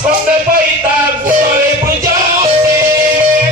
ସ୍କନ୍ଧେ ପଇତା ଗୁଡ଼ରେ ପୂଜା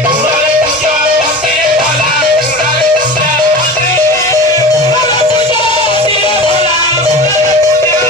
ଗୁଡ଼ରେ ପୂଜା ଭଲା ଗୁଡ଼ରେ ପୂଜା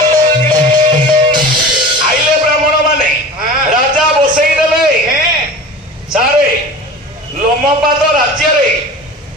ଆଇଲେ ବ୍ରାହ୍ମଣ ମାନେ ରାଜା ବସେଇ ଦେଲେ ସାରେ ଲୋମପାଦ ରାଜ୍ୟରେ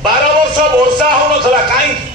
12 ବର୍ଷ ବର୍ଷା ହଉନଥିଲା କାହିଁକି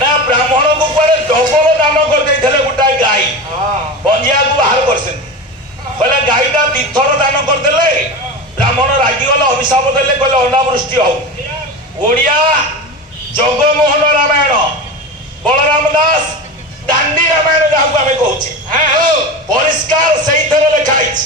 ନା ବ୍ରାହ୍ମଣକୁ କୁଆଡେ ଡବଲ ଦାନ କରିଦେଇଥିଲେ ଗୋଟାଏ ଗାଈ ବଞ୍ଜିଆକୁ ବାହାର କରିଛନ୍ତି କହିଲେ ଗାଈଟା 2 ଥର ଦାନ କରିଦେଲେ ବ୍ରାହ୍ମଣ ରାଗିଗଲେ ଅଭିଶାପ ଦେଲେ କହିଲେ ଅନାବୃଷ୍ଟି ହଉ ଓଡିଆ ଜଗମୋହନ ରାମାୟଣ ବଳରାମ ଦାସ ଦାଣ୍ଡି ରାମାୟଣ ଯାହାକୁ ଆମେ କହୁଛେ ପରିଷ୍କାର ସେଇଥିରେ ଲେଖା ହେଇଛି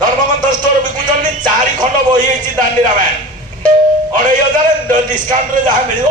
ଧର୍ମଗ୍ରନ୍ଥ ଷ୍ଟୋର ବିକୁଛନ୍ତି 4 ଖଣ୍ଡ ବହି ହେଇଛି ଦାଣ୍ଡି ରାମାୟଣ 25,000 ଡିସକାଉଣ୍ଟ ରେ ଯାହା ମିଳିବ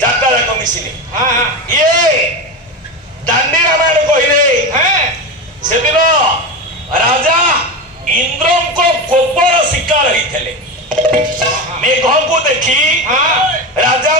4ଟା ଯାକ ମିଶିଲେ ଇଏ ଦାଣ୍ଡି ରାମାୟଣ କହିଲେ ସେଦିନ ରାଜା ଇନ୍ଦ୍ରଙ୍କ କୋପର ଶିକାର ହେଇଥିଲେ ମେଘକୁ ଦେଖି ରାଜା